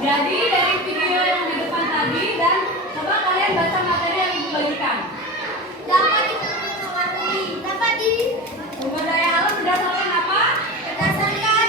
Jadi dari video yang di depan tadi dan coba kalian baca materi yang ibu bagikan. Dapat di Sumber daya alam berdasarkan apa? berdasarkan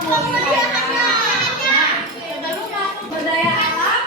Pemulihannya. Nah, sebelum masuk sumber daya alam,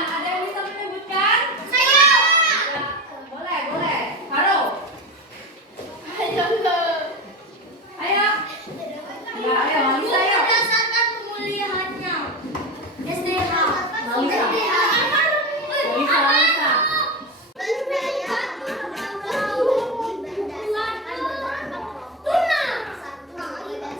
ada yang bisa menyebutkan? saya. Boleh, boleh. Karo, ayo. Ya, ayo, Malisa, ayo. Berdasarkan pemulihannya. SDH. Malisa. Malisa, Malisa.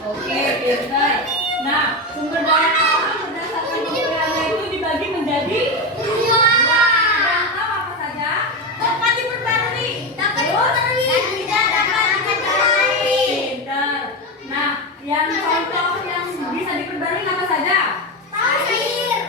Oke, pintar. Nah, sumber daya alam berdasarkan pemulihannya itu dibagi menjadi yang tahu apa saja? Dapat diperbarui, dapat diperbarui, dan tidak dapat diperbarui. Pintar. Nah, yang contoh yang bisa diperbarui apa saja?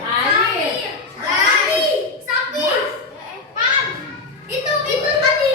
Air, lari, sapi, pan, itu tadi.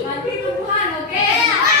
Mati tumbuhan, oke? Apa?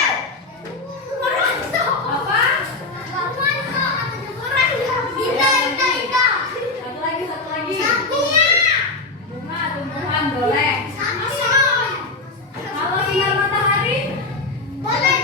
Indah. Satu lagi, satu lagi. Sapinya. Bunga, tumbuhan, boleh. Kalau sinar matahari? Boleh.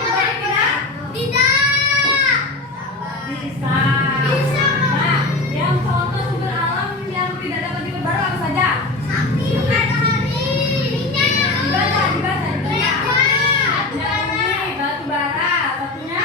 Tidak. Bisa. Bisa. Nah, yang contoh sumber alam yang tidak dapat diperbarui apa saja? Sapi, matahari, minyak. Dibaca, dibaca. Minyak Bumi, batu bara. Satunya?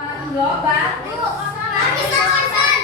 Batu Lapisan ozon.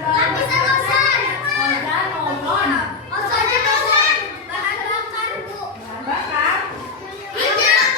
Lapisan ozon. Ozon. Ozonnya ozon. Bahan bakar, Bu. Bahan bakar. Minyak.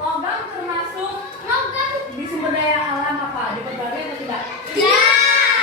Logam termasuk Logam. di sumber daya alam apa? Diperbarui atau tidak? Ya.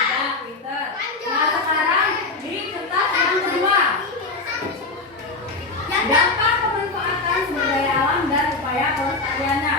Ya, pintar. Nah, sekarang di kertas yang kedua. Dampak pemanfaatan sumber daya alam dan upaya pelestariannya.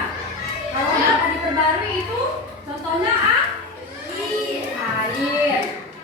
Kalau dapat diperbarui itu contohnya air.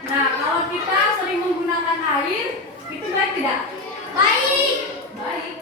Nah, kalau kita sering menggunakan air, itu baik tidak? Baik. Baik.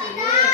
Tidak.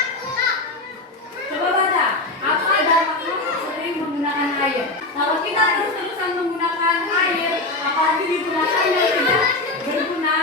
Coba baca, apa dampaknya sering menggunakan air? Kalau kita terus-terusan menggunakan air, apalagi digunakan yang tidak berguna,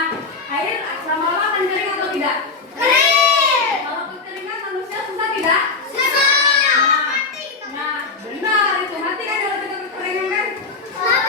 air lama-lama akan kering atau tidak? Kering. Kalau kekeringan manusia susah tidak? Susah. Nah, benar itu. Mati kan kalau kita kekeringan kan? Nah,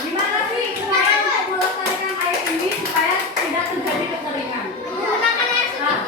gimana sih supaya untuk melestarikan air ini supaya tidak terjadi kekeringan? Menggunakan air Nah,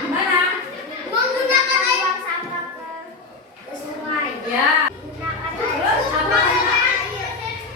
gimana? Menggunakan air sampah ke sungai. Ya, terus apa?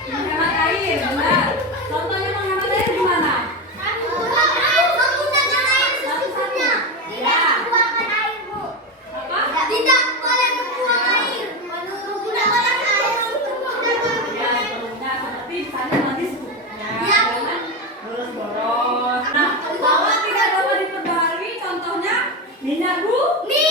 Menghemat air, benar. Contohnya menghemat air gimana? Menggunakan air secukupnya. Tidak membuangkan air, Bu. Apa? Tidak boleh membuang air. Menggunakan air secukupnya. Ya, seperlunya seperti misalnya mandi secukupnya. Ya. Jangan boros-boros. Nah, kalau tidak dapat diperbarui, contohnya minyak bumi.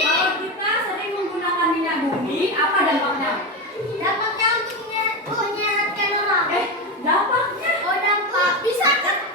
Kalau kita sering menggunakan minyak bumi, apa dampaknya? Dampaknya untuk menyehatkan orang. Dampaknya? Oh, dampak. Bisa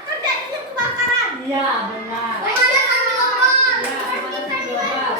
terjadi kebakaran. Iya, benar. Pemanasan global. Ya, pemanasan global.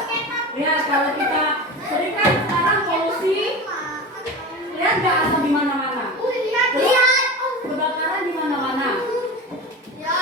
Ya, kalau kita sering kan sekarang polusi, lihat nggak asap di mana-mana? Lihat. Kebakaran di mana-mana. Ya.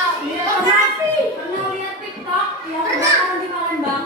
Pernah lihat TikTok yang kebakaran di Palembang?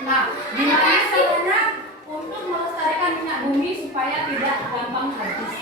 Nah, gimana caranya untuk melestarikan minyak bumi supaya tidak gampang habis,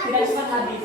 tidak cepat habis?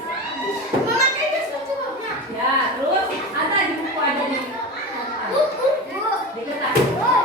Memakainya secukupnya. Ya, terus ada di buku ada di kertas.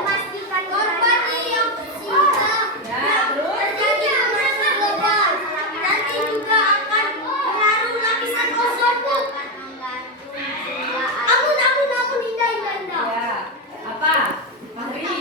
Pastikan korban yang tersisa. Ya, terus Terjadi pemanasan global. Nanti juga akan pengaruh lapisan ozon, Bu. Amun, indah. ya apa? Fahri.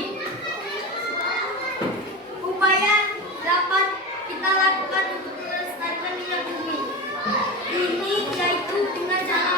Upaya dapat kita lakukan untuk melestarikan minyak bumi. Ini yaitu dengan cara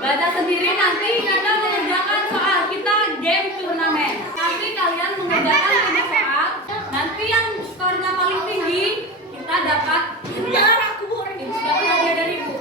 Baca sendiri, nanti Nanda mengerjakan soal. Kita game turnamen. Nanti kalian mengerjakan 5 soal. Nanti yang skornya paling tinggi kita dapat hadiah. Dapat hadiah dari ibu.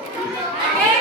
Oke?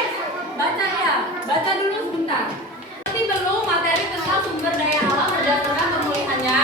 Baca ya. Baca dulu sebentar. Nanti belum materi tentang sumber daya alam berdasarkan pemulihannya.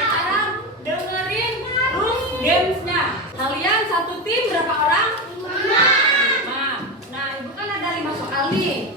Sekarang dengerin rules gamesnya. Kalian satu tim berapa orang? 5. Nah, ibu kan ada 5 soal nih.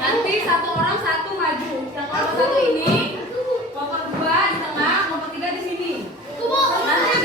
Nanti satu orang satu maju. Yang kelompok satu ini, kelompok 2 di tengah, kelompok 3 di sini. Nanti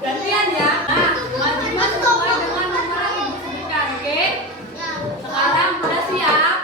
gantian ya. Nah, maju sesuai dengan nomor yang ibu sebutkan, oke? Sekarang udah siap?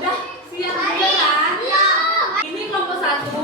Udah siap juga kan? Ini kelompok 1,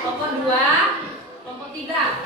kelompok 2, kelompok 3.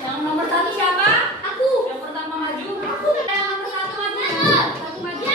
Yang nomor 1 siapa? Yang pertama maju. Yang nomor 1 maju. Satu maju.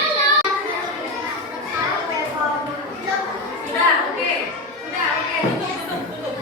Sudah, oke. Tutup.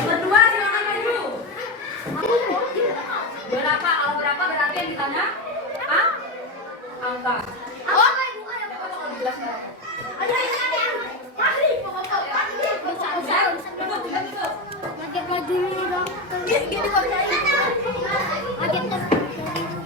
Nomor 2 silakan maju. Berapa? Kalau berapa berarti yang ditanya? Angka. Dapat kalau dijelaskan. Tutup.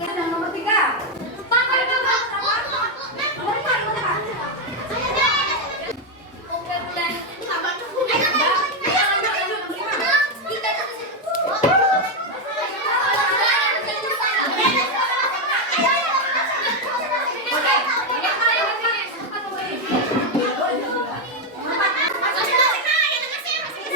Yang nomor 3.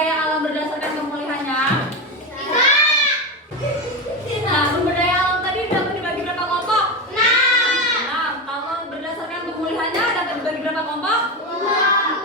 daya alam berdasarkan pemulihannya? Nah, sumber daya alam tadi dapat dibagi berapa kelompok? 6. Kalau berdasarkan pemulihannya dapat dibagi berapa kelompok?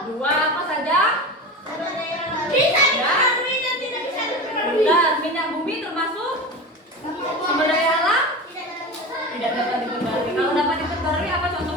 2. Apa saja? Bisa dipengaruhi dan tidak bisa dipengaruhi. Benar, minyak bumi termasuk sumber daya alam? Tidak dapat dipengaruhi. Kalau dapat dipengaruhi apa contohnya?